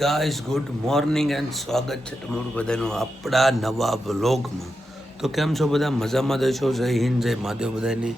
Guys good morning and સ્વાગત છે તમારું બધાનું આપણા નવા વ્લોગમાં. તો કેમ છો બધા? મજામાં જ છો? જય હિન્દ, જય મહાદેવ બધાની.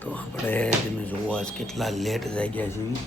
તો આપણે તમે જોવો આજ કેટલા લેટ જાગ્યા છીએ,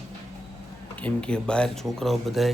કેમ કે બહાર છોકરાઓ બધા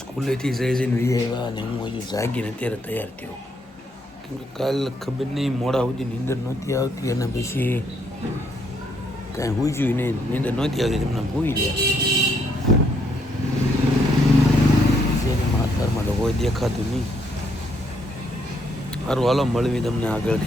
સ્કૂલેથી જઈને વી આવ્યા અને હું હજુ જાગીને અત્યારે તૈયાર થયો, કેમ કે કાલ ખબર નહીં મોડા સુધી નીંદર નહોતી આવતી અને પછી કાંઈ હુઈ જોયું નહીં, નીંદર નહોતી આવતી, તમને ભૂઈ રહ્યા માથામાં તો કોઈ દેખાતું નહીં. સારું હાલો મળવી તમને આગળ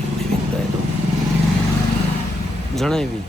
થાય તો જણાવી.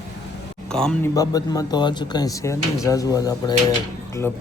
કામની બાબતમાં તો આજ કાંઈ છે નહીં ઝાઝુ. આજ આપણે મતલબ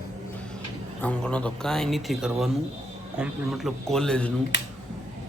આમ ગણો તો કાંઈ નથી કરવાનું કમ્પ્લીટ, મતલબ કોલેજનું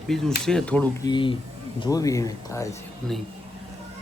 બીજું છે થોડુંક એ જોવી એમ થાય છે નહીં,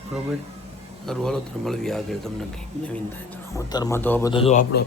બરાબર. સારું હાલો તો મળવી આગળ, તમને કંઈક નવીન થાય જણાવો. અત્યારમાં તો આ બધો જો આપણો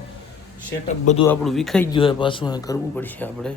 સેટઅપ બધું આપણું વિખાઈ ગયું હોય, પાછું કરવું પડશે આપણે,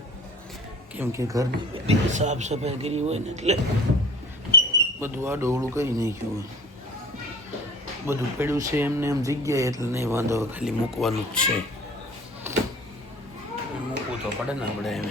કેમ કે ઘરની બધી સાફ સફાઈ કરી હોય ને એટલે બધું આડોવડું કરી નાખ્યું હોય, બધું પડ્યું છે એમને એમ જગ્યાએ, એટલે નહીં વાંધો, ખાલી મૂકવાનું જ છે. મૂકવું તો પડે ને આપણે, એમ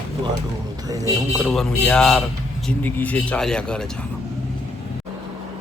બધું આડોવડું થઈ જાય. શું કરવાનું યાર, જિંદગી છે, ચાલ્યા કરે. ચાલો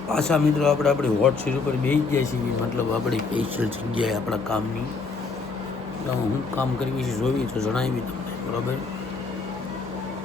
પાછા મિત્રો આપણે આપણી હોટ સીટ ઉપર બેસી ગયા છીએ, મતલબ આપણી સ્પેશિયલ જગ્યાએ આપણા કામની. હું કામ કરવી છે જોવી તો જણાવી તમને, બરાબર.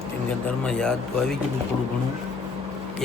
કેમ કે અંદરમાં યાદ તો આવી ગયું થોડું ઘણું,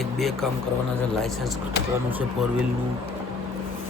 એક બે કામ કરવાના છે, લાઇસન્સ કઢાવવાનું છે 4 વ્હીલનું,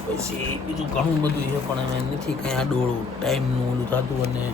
પછી બીજું ઘણું બધું છે, પણ એમ નથી કાંઈ આડોળું ટાઈમનું ઓલું થતું. અને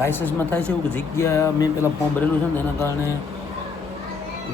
લાઇસન્સમાં થાય છે એવું કે જગ્યા મેં પહેલાં ફોર્મ ભરેલું છે ને એના કારણે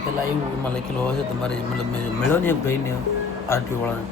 પહેલાં એવું એમાં લખેલું હોય છે તમારે, મતલબ મેં મળ્યો ને એક ભાઈને આરટીઓવાળાને,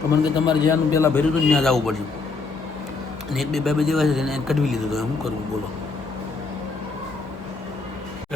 તો મને કે તમારે જ્યાંનું પહેલાં ભર્યું હતું ત્યાં જવું પડશે, અને એક બે બાબા જેવા છે એને કઢવી લીધું. તો શું કરવું બોલો?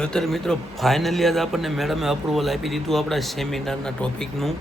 અત્યારે મિત્રો ફાઇનલી આજ આપણને મેડમે અપ્રુવલ આપી દીધું આપણા સેમિનારના ટોપિકનું,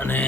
અને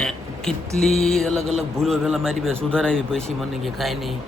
કેટલી અલગ અલગ ભૂલો પહેલાં મારી પાસે સુધારાવી, પછી મને કે કાંઈ નહીં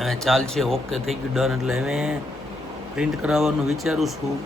હવે ચાલશે, ઓકે થઈ ગયું, ડન. એટલે હવે પ્રિન્ટ કરાવવાનું વિચારું છું,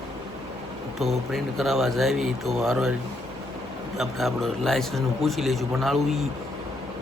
તો પ્રિન્ટ કરાવવા જાવી તો હારો આપણે આપણો લાઇસન્સનું પૂછી લઈશું, પણ આવું એ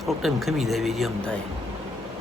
થોડોક ટાઈમ ખમી જાય જેમ થાય.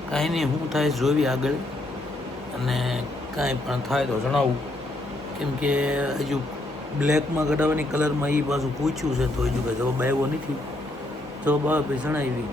કાંઈ નહીં, શું થાય જોવી આગળ, અને કાંઈ પણ થાય તો જણાવું. કેમ કે હજુ બ્લેકમાં કઢાવવાની કલરમાં એ પાછું પૂછ્યું છે, તો હજુ કાંઈ જવાબ આવ્યો નથી. જવાબ આવે પછી જણાવી.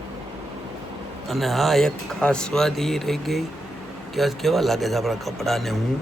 અને હા, એક ખાસ વાત એ રહી ગઈ કે આજ કેવા લાગે છે આપણા કપડાને. હું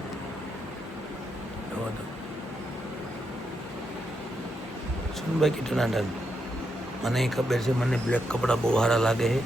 બાકી ટનાટન મને ખબર છે, મને બ્લેક કપડાં બહુ સારા લાગે છે,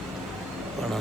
પણ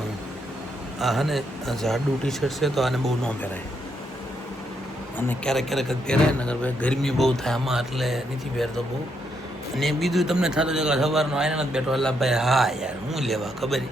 આ હે ને જાડું ટી શર્ટ છે તો આને બહુ ન પહેરાય, અને ક્યારેક ક્યારેક જ પહેરાય ને, ભાઈ ગરમી બહુ થાય આમાં, એટલે નથી પહેરતો બહુ. અને બીજું તમને થતું છે કે સવારનો આઈને નથી બેઠો, એટલે ભાઈ હા યાર હું લેવા ખબર,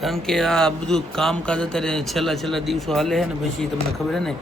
કારણ કે આ બધું કામકાજ અત્યારે છેલ્લા દિવસો હાલે છે ને, પછી તમને ખબર છે ને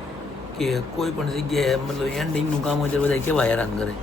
કે કોઈ પણ જગ્યાએ મતલબ એન્ડિંગનું કામ હોય ત્યારે બધા કેવા હેરાન કરે,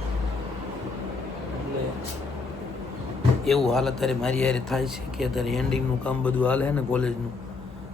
એવું હાલ અત્યારે મારી યારે થાય છે કે અત્યારે એન્ડિંગનું કામ બધું હાલે છે ને કોલેજનું,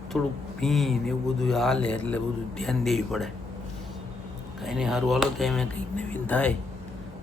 થોડુંક ભીન એવું બધું હાલે, એટલે બધું ધ્યાન દેવી પડે. કાંઈ નહીં, સારું હાલો તો એમ કંઈક નવીન થાય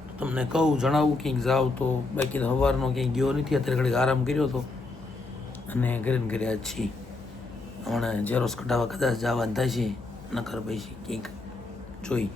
તો તમને કહું, જણાવું ક્યાંક જાવ તો. બાકી તો સવારનો ક્યાંય ગયો નથી, અત્યારે ઘડીક આરામ કર્યો હતો અને ઘરે ને ઘરે આજ છીએ. હમણાં ઝેરોસ કઢાવવા કદાચ જવાનું થાય છે, નકર પછી કંઈક જોઈ.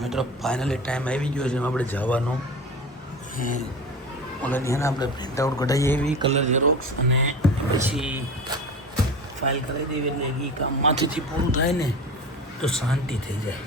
મિત્રો ફાઇનલી ટાઈમ આવી ગયો છે આપણે જવાનો. ઓલાની છે ને આપણે પ્રિન્ટ આઉટ કઢાવીએ એવી કલર ઝેરોક્સ, અને પછી ફાઇલ કરાવી દેવી, એટલે એ કામ માથેથી પૂરું થાય ને તો શાંતિ થઈ જાય.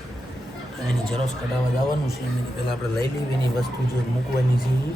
તો એની ઝેરોક્સ કઢાવવા જવાનું છે, એની પહેલાં આપણે લઈ લેવી એની વસ્તુ જે મૂકવાની છે એ,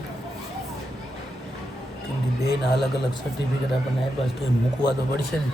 કેમ કે બેના અલગ અલગ સર્ટિફિકેટ આપણને આપ્યા છે તો એ મૂકવા તો પડશે ને.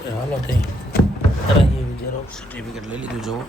તો હાલો થઈ કરાવીએ એવી ઝેરોક્સ સર્ટિફિકેટ લઈ લીધું, જુઓ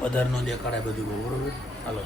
વધારે ન દેખાડાય બધું, બરોબર. હાલો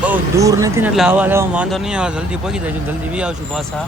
બહુ દૂર નથી ને, એટલે આવવા જવામાં વાંધો નહીં આવે, જલ્દી પહોંચી જાય, જલ્દી વી આવશું પાછા.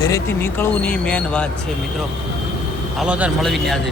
ઘરેથી નીકળવું નહીં મેન વાત છે મિત્રો. હાલો તાર મળવી ને આજે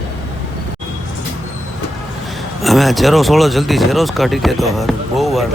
હવે આ ઝેરોસ વાળો જલ્દી ઝેરોસ કાઢી દે તો સારું. બહુ વાર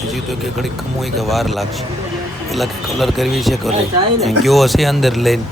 હજી તો કે ઘડીક ખમું કે વાર લાગશે. પેલા કે કલર કરવી છે કરે ગયો હશે અંદર લઈને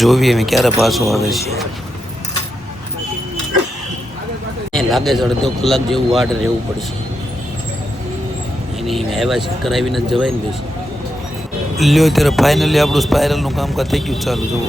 જોવી એમ ક્યારે પાછો આવે છે. એ લાગે છે અડધો કલાક જેવું વાટ રહેવું પડશે એની આવ્યા છે કરાવીને જ જવાય ને બેસી લ્યો. ત્યારે ફાઇનલી આપણું સ્પાયરલનું કામકાજ થઈ ગયું ચાલુ જુઓ.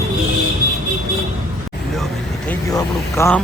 લ્યો મિત્રો થઈ ગયું આપણું કામ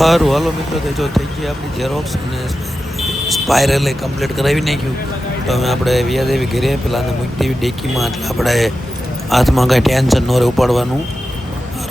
સારું. હાલો મિત્રો તો જો થઈ ગઈ આપણી ઝેરોક્સ અને સ્પાયરલે કમ્પ્લીટ કરાવી નાખ્યું. તો હવે આપણે વ્યાદેવી ઘરે પેલાને મૂકી દેવી ડેકીમાં એટલે આપણે હાથમાં કાંઈ ટેન્શન ન રહે ઉપાડવાનું.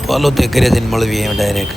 હાલો તે ઘરે જઈને મળવી એમ ડાયરેક્ટ.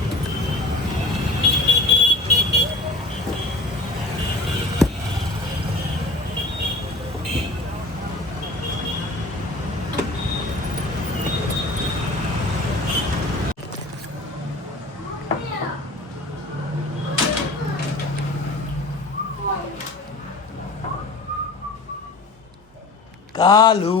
कालू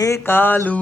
ए कालू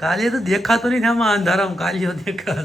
कालिया तो देखा तो नहीं था मैं अंधारा में कालियो देखा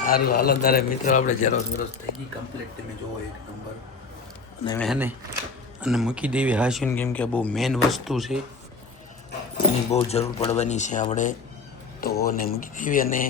साરું હાલો તારે મિત્રો આપણે ઝેરોસ વેરોસ થઈ ગઈ કમ્પ્લીટ. તમે જોવો એક નંબર અને મેં ને અને મૂકી દેવી હાશીને કેમ કે બહુ મેન વસ્તુ છે એની બહુ જરૂર પડવાની છે આપણે તો ને મૂકી દેવી અને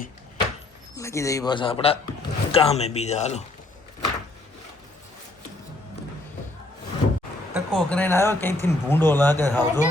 લાગી દેવી પાછા આપણા કામે બીજા. હાલો ટકો કરીને આવ્યો ક્યાંથી ભૂંડો લાગે આવજો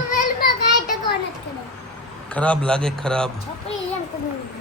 ખરાબ લાગે ખરાબ.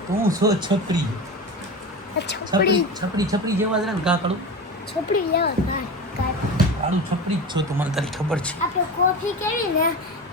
તું છો છપરી છપરી છપરી છપરી જેવા જ ને કાકડું છપરી જેવા કાળું છપરી જ છો તું મને તારી ખબર છે. આપણે કોફી કેવી ને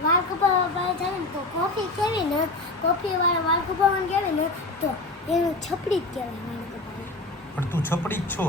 વાળ કપાવવા જાય ને તો કોફી કેવી ને કોફી વાળા વાળ કપાવવાનું કેવી ને તો એનું છપરી જ કહેવાય વાળ કપાવવાનું. પણ તું છપરી જ છો.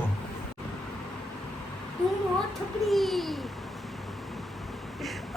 હું છપરી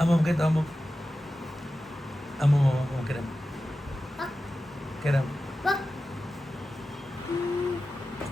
આમ કહેતો આમ આમ આમ કેરમ કેરમ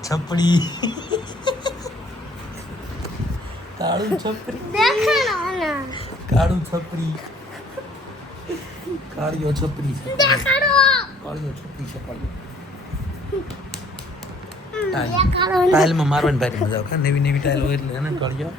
છપડી કાળું છપરી દેખાણો ના કાળું છપરી કાળિયો છપરી દેખાડો કાળિયો છપરી છે કાળિયો દેખાડો ટાઇલમાં મારવાની ભારી મજા આવે. નવી નવી ટાઇલ હોય એટલે એને કાળિયો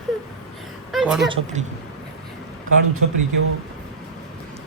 કાળું છપરી કાળું છપરી કેવો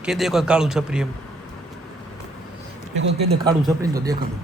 કે દે કોઈ કાળું છપરી એમ એક કે દે કાળું છપરી તો દેખાડું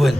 બોલ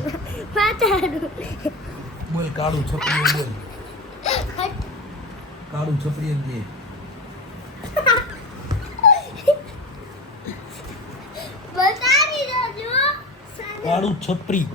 બોલ કાળું છપરી બોલ કાળું છપરી એમ કે બતાવી દો કાળું છપરી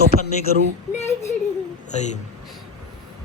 તોફાન નહીં કરવું.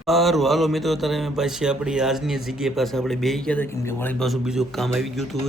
સારું હાલો મિત્રો તારે અમે પાછી આપણી આજની જગ્યાએ પાસે આપણે બેસી ગયા હતા કેમ કે વળી પાછું બીજું કામ આવી ગયું હતું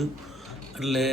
એટલે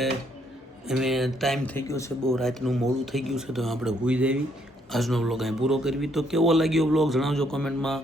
એમે ટાઈમ થઈ ગયો છે બહુ રાતનું મોડું થઈ ગયું છે તો આપણે સૂઈ જવી. આજનો વ્લોગ અહીં પૂરો કરવી. તો કેવો લાગ્યો વ્લોગ જણાવજો કોમેન્ટમાં.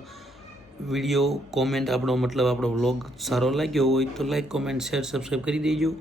વિડીયો કોમેન્ટ આપણો મતલબ આપણો વ્લોગ સારો લાગ્યો હોય તો લાઈક કોમેન્ટ શેર સબસ્ક્રાઈબ કરી દેજો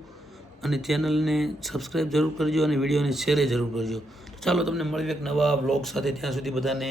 અને ચેનલને સબસ્ક્રાઈબ જરૂર કરજો અને વિડીયોને શેરે જરૂર કરજો. તો ચાલો તમને મળીએ એક નવા વ્લોગ સાથે. ત્યાં સુધી બધાને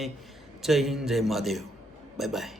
જય હિન્દ જય મહાદેવ. Bye bye.